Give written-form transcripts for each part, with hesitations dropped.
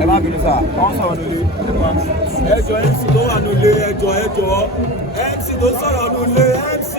ẹ má bínú sá wọn sọ̀rọ̀ nílé ẹjọ́ MC tó wà nílé ẹjọ́ MC tó sọ̀rọ̀ nílé MC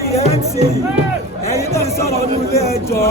ẹ̀yin tó ń sọ̀rọ̀ nílé ẹjọ́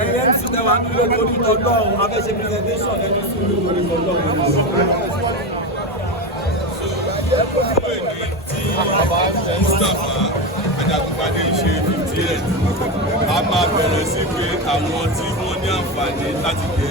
ẹ̀yin MC tẹ wà nílé lórí tọlọ́run abẹ́ṣe presentation ẹni sùúrù lórí tọlọ́run. Mustapha Ajagungbade ṣe 58 a máa bẹ̀rẹ̀ sí pé àwọn tí wọ́n ní àǹfààní láti gbé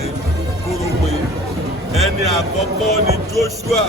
kórópè ẹni àkọ́kọ́ ni Joshua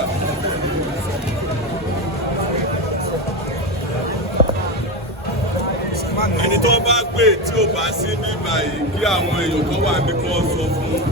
ẹni tó bá gbé tí ò bá sí ní báyìí kí àwọn èèyàn tó wà ní kó sọ fún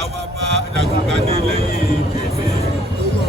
àwa bá Ajagungbade lẹ́yìn èdè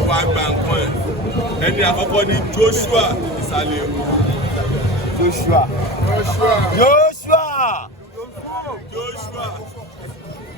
wa gba nǹkan ẹ̀ ẹni àkọ́kọ́ ni Joshua ìsàlẹ̀ èkó. Joshua.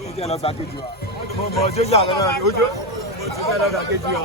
Ó jẹ́ lọ́gbà kejì wa. Mo mọ̀ Joshua lọ́nà ní ojú. Mo ti fẹ́ lọ́gbà kejì wa.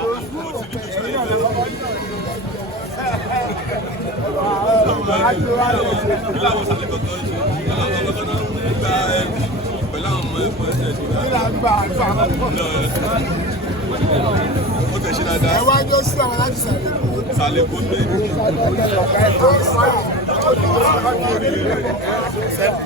Ó tẹ̀sí dáadáa. Ẹ wá Joshua wọn láti sàlẹ̀ kó. Sàlẹ̀ kó gbé.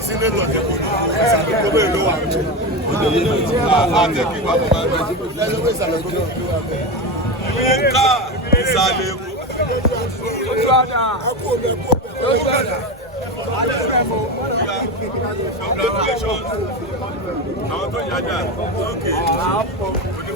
Sínétọ̀ tẹ̀kọ̀ náà sàlẹ̀ kó bẹ́ẹ̀ ló wà. Àtẹ̀kí wà fún wa. Múkà ìsàlẹ̀ kó. Congratulations. Àwọn tó yájà lókè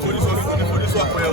oníforísọ̀ pẹ̀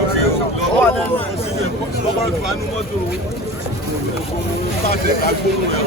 òkè lọ́wọ́ síbẹ̀ lọ́wọ́ tó anú mọ́tò pàṣẹ àgbóhùn ẹ̀.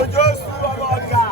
Ojósù ọmọ ọ̀gá.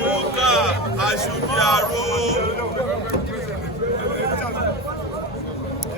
Múkà Àṣùbíàró.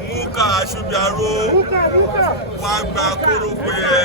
Múkà Àṣùbíàró wá gba kórópè ẹ.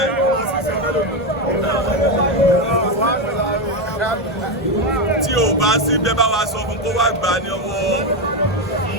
Tí ò bá sí bẹ́ẹ̀ bá wa sọ fún kó wá gbà ní ọwọ́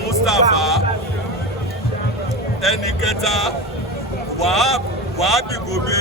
Mustapha. Ẹni kẹta Wàhábì Gòbé.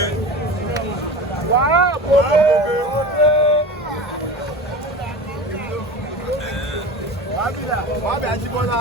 Wàhábì Ajíbọ́lá.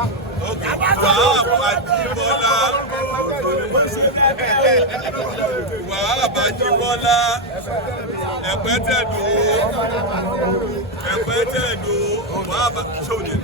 Wàhábì Ajíbọ́lá. Ẹ̀pẹ́tẹ̀dò. Wàhábì ṣòdì.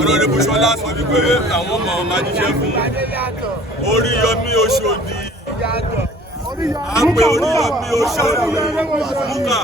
Ọ̀rọ̀ Bùṣọ́lá sọ wípé àwọn ọmọ máa jíṣẹ́ fún Oríyọmí Òṣòdì. À ń pè Oríyọmí Òṣòdì Múkà.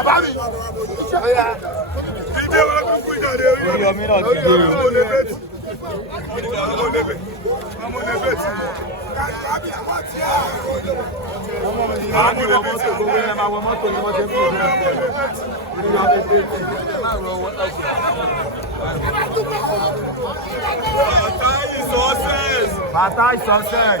Fatai success.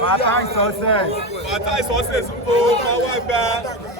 Fatai success. Fatai success ń kó káwá gba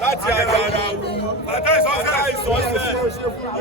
láti àgbàrá wù. Fatai success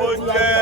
ó jẹ́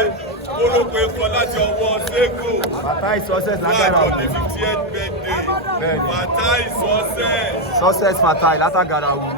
kórópè kan láti ọwọ́ Sego. Fatai success lágbára wù. Láti ọdún 50th birthday. Fatai success. Success Fatai látàgàrà wù.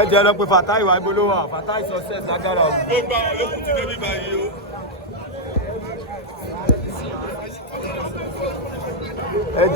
Ẹ jẹ́ lọ pé Fatai wà ibo wà. Fatai success lágbára wù. Gbogbo àwọn olókùn ti débi báyìí o.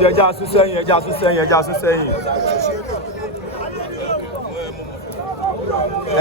Ẹja sún sẹ́yìn, ẹja sún sẹ́yìn, ẹja sún sẹ́yìn.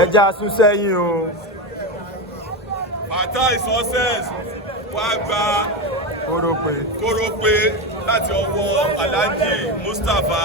Ẹja sún sẹ́yìn o. Fatai success wá gba kórópè láti ọwọ́ Alhaji Mustapha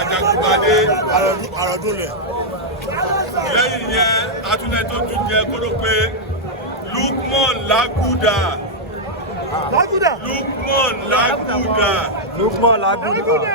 Ajagungbadé. Àròdúnlẹ̀. Lẹ́yìn yẹn, atúnẹ̀ tó tún jẹ kórópè Lukman Laguda. Lukman Laguda. Lukman Laguda.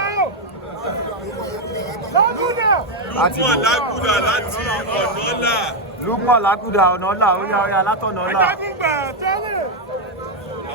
Lukman Laguda láti Ọ̀nàlà. Lukman Laguda Ọ̀nàlà, ó yá látọ̀nàlà.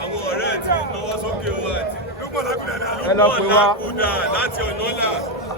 Àwọn ọ̀rẹ́ ti náwó sókè wá àti. Lukman Laguda láti Ọ̀nàlà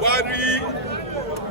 wá rí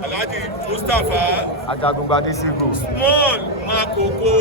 Alhaji Mustapha Ajagungbadé Sego. Usman Makoko.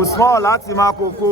Usman láti Makoko.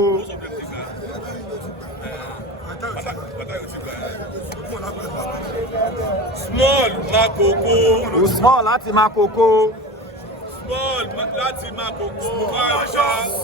Small Makoko. Usman láti Makoko. Small láti Makoko.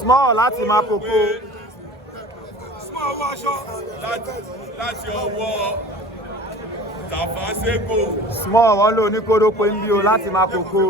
Small láti Makoko. Láti ọwọ́ Tafa Sego. Small wọ́n lò ní kórópè ń bí o láti Makoko.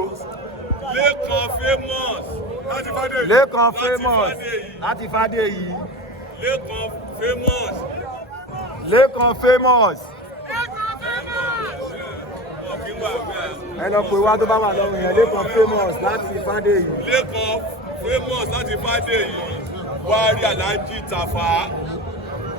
Lékan famous. Lékan famous láti Fádèyí. Lékan famous. Lékan famous. Ẹ lọ pé wá tó bá wà lọ́rùn yẹn. Lékan famous láti Fádèyí. Lékan famous láti Fádèyí. Wá rí Alhaji Tafa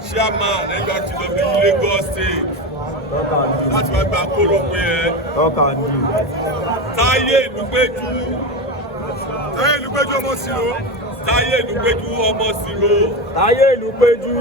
chairman NURTW Lagos State. Láti wá gba kórópè ẹ. Táyé Ìlúpéjú. Ọmọ Siro. Táyé Ìlúpéjú ọmọ Siro. Táyé Ìlúpéjú.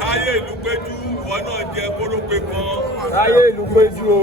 Táyé Ìlúpéjú ìwọ náà jẹ kórópè kan. Táyé Ìlúpéjú o.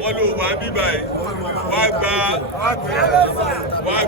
Wọ́n ló wà bíbá ẹ̀. Wá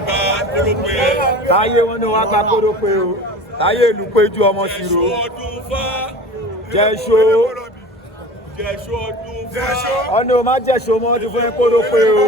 gba kórópè ẹ̀. Táyé wọn ní wá gba kórópè o. Táyé Ìlúpéjú ọmọ Siro. Jẹ̀ṣọ́ ọdún fá. Jẹ̀ṣọ́ ọdún fá. Ọ̀nà ò má jẹ̀ṣọ́ mọ́ ti fún ẹ kórópè o.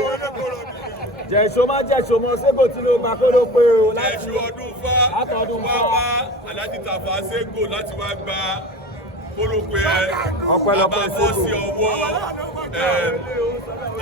Jẹ̀ṣọ́ má jẹ̀ṣọ́ mọ́ Sego tí ló gba kórópè o. Jẹ̀ṣọ́ ọdún fá. Wá wá Alhaji Tafa Sego láti wá gba kórópè ẹ̀. Ọpẹ́lọpẹ́ Sego. Àbábọ́ sí ọwọ́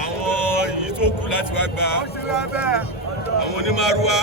àwọn yìí tó kù láti wá gba àwọn onímàrúwá.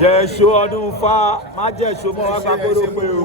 Jẹ̀ṣọ́ ọdún fá má jẹ̀ṣọ́ mọ́ wá gba kórópè o.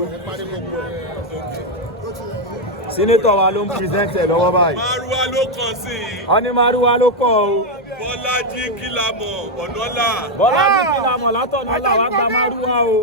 Senator wa ló ń present ẹ̀ lọ́wọ́ báyìí. Márúwá ló kàn sí i. Wọ́n ní Márúwá ló kàn o. Bọ́lájí Kílámọ̀ Ọ̀nàlà. Bọ́lájí Kílámọ̀ látọ̀nàlà wá gba Márúwá o.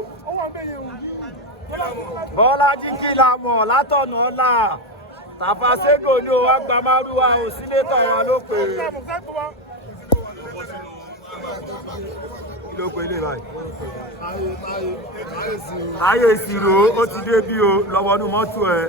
Bọ́lájí Kílámọ̀ látọ̀nàlà. Tafa Sego ni o wá gba Márúwá o. Senator wa ló pè é. Kí ló pe ilé báyìí? Ayé ìṣirò ó ti dé bí o lọ́wọ́ inú mọ́tò ẹ̀.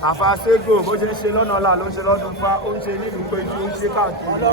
Tafa Sego bó ṣe ń ṣe lọ́nà ọ̀la ló ń ṣe lọ́dún fá, ó ń ṣe nílùú Péjú, ó ń ṣe káàkiri.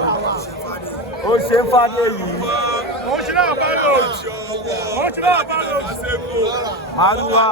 Ó ṣe ń Fádèyí. Márúwá.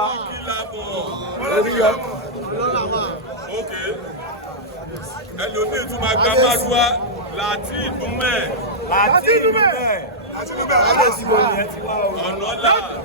Oríyọ. Ẹlòmíì tún máa gba Márúwá láti Ìdúmẹ̀.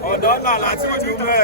Ọ̀nàlà láti Ìdúmẹ̀.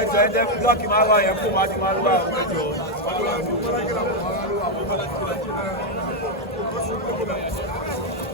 Ẹjọ́ ẹjẹ́ fún lọ́kì Márúwá yẹn fún wájú Márúwá ẹjọ́.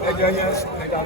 Ẹjọ́ yẹn ẹjọ́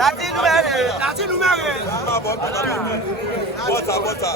láti inú mẹ́rin. Bọ́tà.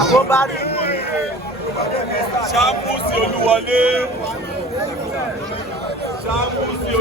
Àkóbárí. Ṣàmùsì Olúwọlé. Ṣàmùsì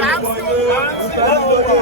Olúwọlé.